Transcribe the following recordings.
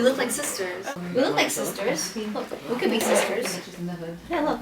We look like sisters. We look like sisters. Look, we could be sisters. Yeah, look.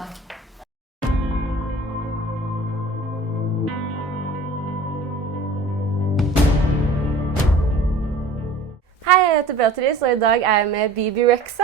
Hei, jeg heter Beatrice, og I dag er jeg med Bebe Rexha.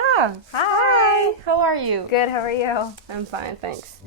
Hi! How are you? Good, how are you? I'm fine, thanks.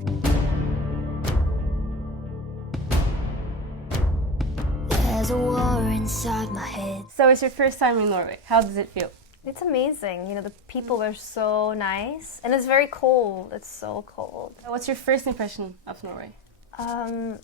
There's a war inside my head. So it's your first time in Norway. How does it feel? It's amazing. You know, the people are so nice. And it's very cold. It's so cold. What's your first impression of Norway?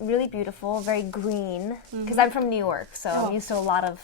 Really beautiful, very green. Because I'm from New York, so I'm used to a lot of,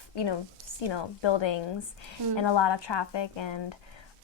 buildings and a lot of traffic and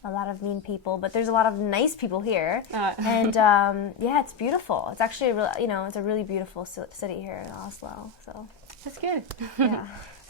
a lot of mean people. But there's a lot of nice people here. And yeah, it's beautiful. It's actually, it's a really beautiful city here in Oslo. So That's good. yeah.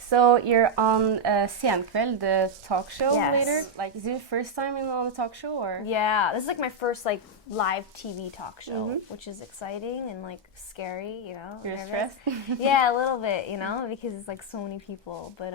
So you're on Senkveld, the talk show later. Yes. Like, is it your first time on a talk show, or? Yeah, this is like my first live TV talk show, which is exciting and scary, You're nervous. stressed? Yeah, a little bit, because it's so many people, but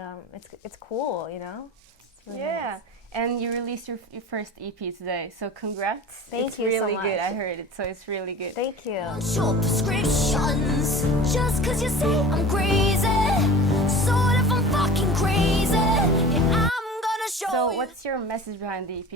it's cool, It's really nice. And you released your first EP today, so congrats. Thank you so really much. good. I heard it, so it's really good. Thank you. Your prescriptions, just cause you say I'm crazy. Sort of, I'm fucking crazy. Yeah, I'm gonna show So you. what's your message behind the EP?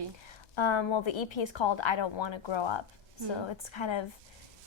Well, the EP is called I Don't Want to Grow Up, so it's kind of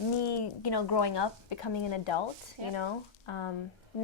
me, growing up, becoming an adult,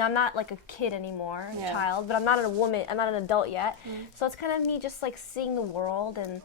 I'm not like a kid anymore, a child, but I'm not a woman, I'm not an adult yet. So it's kind of me just seeing the world and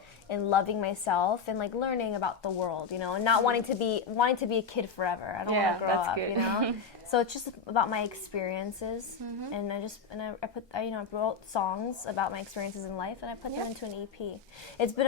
loving myself and learning about the world, and not wanting to be a kid forever. I don't want to grow up, good. So it's just about my experiences, and I wrote songs about my experiences in life, and I put them into an EP. It's been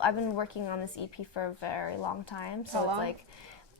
I've been working on this EP for a very long time, so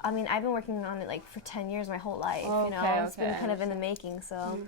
I've been working on it for 10 years, my whole life, It's been kind of in the making, so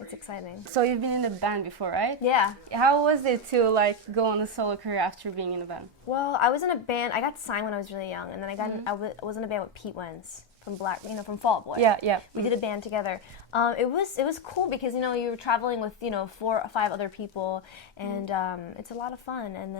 it's exciting. So you've been in a band before, right? Yeah. How was it to go on a solo career after being in a band? Well, I was in a band. I got signed when I was really young, and then I was in a band with Pete Wentz from from Fall Out Boy. Yeah. We did a band together. It was cool because you were traveling with 4 or 5 other people, and it's a lot of fun. And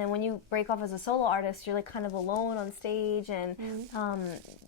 then when you break off as a solo artist, you're kind of alone on stage, and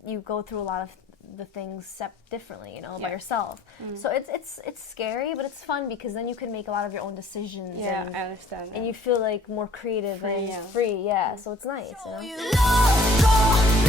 you go through a lot of the things differently, by yourself. So it's scary, but it's fun because then you can make a lot of your own decisions. Yeah, and, I understand. And you feel more creative and free. Yeah, so it's nice. You loco,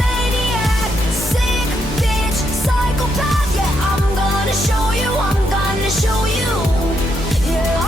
maniac, sick bitch, psychopath. Yeah, I'm gonna show you. Yeah,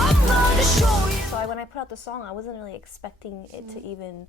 I'm gonna show you. So when I put out the song, I wasn't really expecting it to even.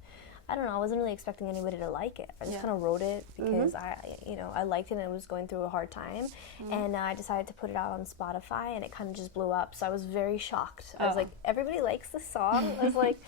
I don't know. I wasn't really expecting anybody to like it. I just kind of wrote it because I liked it and I was going through a hard time, and I decided to put it out on Spotify, and it kind of just blew up. So I was very shocked. I was like, everybody likes this song. I was like,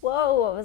whoa!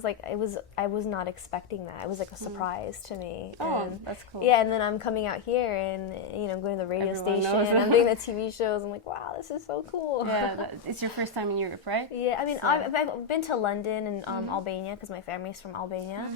I was not expecting that. It was a surprise to me. Oh, that's cool. Yeah, and then I'm coming out here and I'm going to the radio station and I'm doing the TV shows. I'm like, wow, this is so cool. Yeah, it's your first time in Europe, right? Yeah, I've been to London and Albania because my family's from Albania.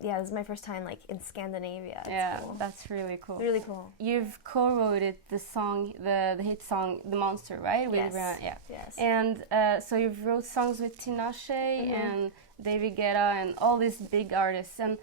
Yeah, this is my first time in Scandinavia. It's cool. That's really cool. Really cool. You've co-wrote the song, the hit song, "The Monster," right? Yes. Yes. And so you've wrote songs with Tinashe and David Guetta and all these big artists. And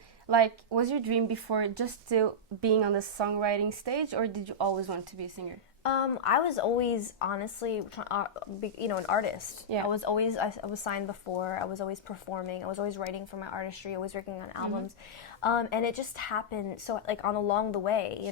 was your dream before just to being on the songwriting stage, or did you always want to be a singer? I was always honestly, an artist. Yeah. I was signed before. I was always performing. I was always writing for my artistry. Always working on albums, and it just happened. So along the way,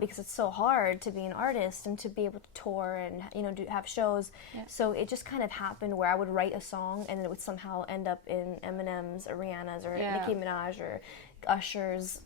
because it's so hard to be an artist and to be able to tour and have shows. Yeah. So it just kind of happened where I would write a song and it would somehow end up in Eminem's or Rihanna's or Nicki Minaj or Usher's.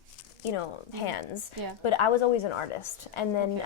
Hands. Yeah. But I was always an artist, and then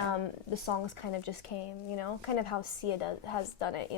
the songs kind of just came, kind of how Sia has done it,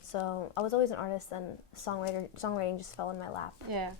So I was always an artist, and songwriting just fell in my lap. Yeah.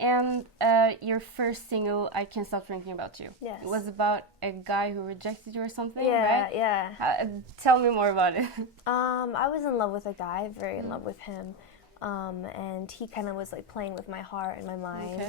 And your first single, "I Can't Stop Thinking About You," yes. It was about a guy who rejected you or something, yeah, right? Yeah. Tell me more about it. I was in love with a guy, very in love with him. And he kind of was playing with my heart and my mind,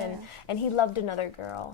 and he loved another girl,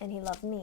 and he loved me,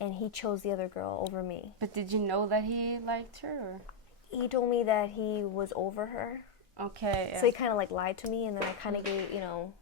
and he chose the other girl over me. But did you know that he liked her? Or? He told me that he was over her, Okay. Yeah. So he kind of like lied to me, and then I kind of gave, you know,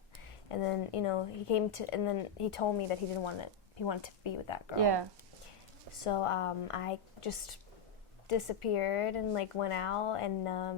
and then, you know, he came to, and then he told me that he didn't want it. He wanted to be with that girl. Yeah. So I just disappeared and like went out, and I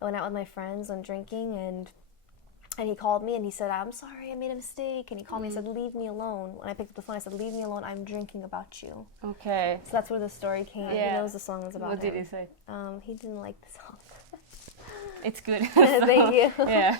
went out with my friends and drinking, and he called me and he said, I'm sorry, I made a mistake. And he called me and said, leave me alone. When I picked up the phone, I said, leave me alone, I'm drinking about you. Okay. So that's where the story came. Yeah. He knows the song is about What him. did he say? He didn't like the song. It's good. Thank you. Yeah.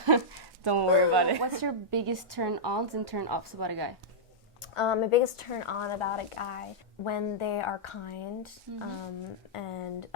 Don't worry about it. What's your biggest turn-ons and turn-offs about a guy? My biggest turn on about a guy, when they are kind, and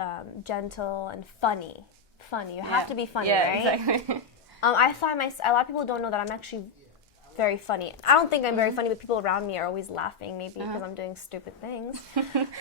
gentle and funny. Funny. You have to be funny, right? Yeah, exactly. I find a lot of people don't know that I'm actually very funny. I don't think I'm very funny, but people around me are always laughing, maybe because I'm doing stupid things.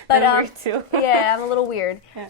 But weird too. Yeah, I'm a little weird, Yeah.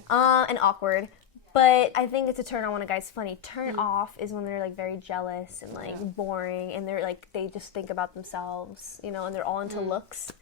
and awkward. But I think it's a turn on when a guy's funny. Turn off is when they're like very jealous and like boring, and they're like they just think about themselves, you know, and they're all into looks.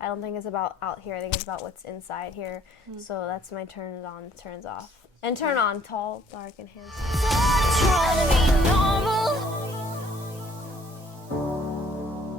I don't think it's about out here. I think it's about what's inside here. So that's my turns on, turns off. And turn on, tall, dark, and handsome. Trying to be normal.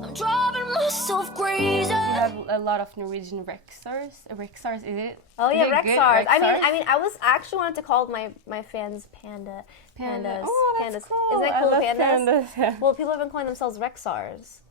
I'm driving myself crazy. You have a lot of Norwegian Rexars. Rexars, is it? Oh yeah, Is it good? Rexars. I Rexars? mean, I was actually wanted to call my fans pandas. Oh, that's Pandas. cool. Isn't it I cool, love pandas? yeah. Well, people have been calling themselves Rexars.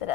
But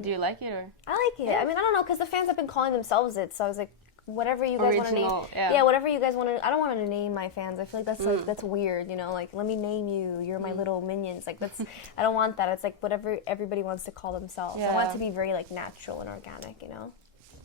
Do you like it or? I like it. I mean, I don't know, because the fans have been calling themselves it. So I was like, whatever you guys want to name. Original, yeah. Whatever you guys want to. I don't want to name my fans. I feel like that's like that's weird. You know, like let me name you. You're my little minions. Like that's. I don't want that. It's like whatever everybody wants to call themselves. I want it to be very like natural and organic. You know.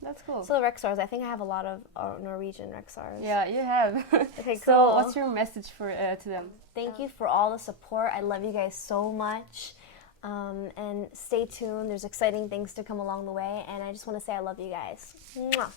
That's cool. So the Rexars. I think I have a lot of Norwegian Rexars. Yeah, you have. Okay, cool. So what's your message for to them? Thank you for all the support. I love you guys so much. And stay tuned. There's exciting things to come along the way. And I just want to say I love you guys. Mwah.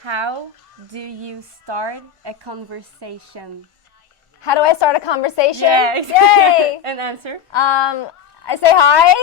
How do you start a conversation? How do I start a conversation? Yeah, exactly. Yay! An answer. I say hi.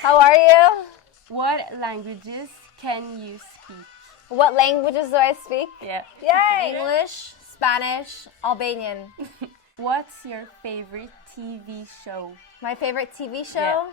How are you? What languages can you speak? What languages do I speak? Yeah. Yay! English, Spanish, Albanian. What's your favorite TV show? My favorite TV show? Yeah.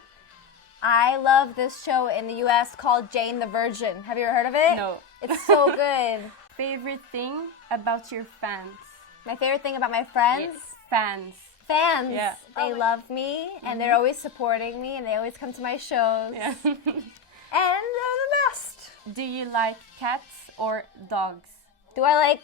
I love this show in the US called Jane the Virgin. Have you ever heard of it? No. It's so good. Favorite thing about your fans? My favorite thing about my friends? Yes. Fans. Fans. Yeah. They love me, and they're always supporting me, and they always come to my shows. Yeah. And they're the best. Do you like cats or dogs? Do I like...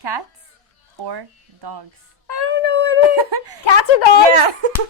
Cats or dogs? I don't know what it is. Cats or dogs?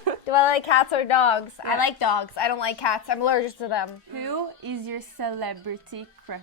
Yeah. Do I like cats or dogs? Yeah. I like dogs. I don't like cats. I'm allergic to them. Who is your celebrity crush?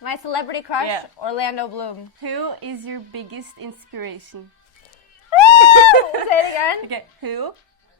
My celebrity crush? Yeah. Orlando Bloom. Who is your biggest inspiration? Say it again. Okay, who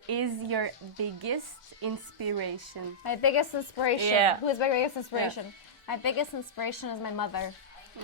is your biggest inspiration? My biggest inspiration. Yeah. Who is my biggest inspiration? My biggest inspiration is my mother.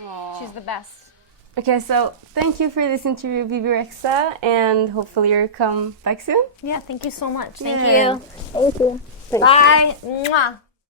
Aww. She's the best. Okay, so thank you for this interview, Bebe Rexha, and hopefully you'll come back soon. Yeah, thank you so much. Thank Yeah. you. Thank you. Bye. Mwah.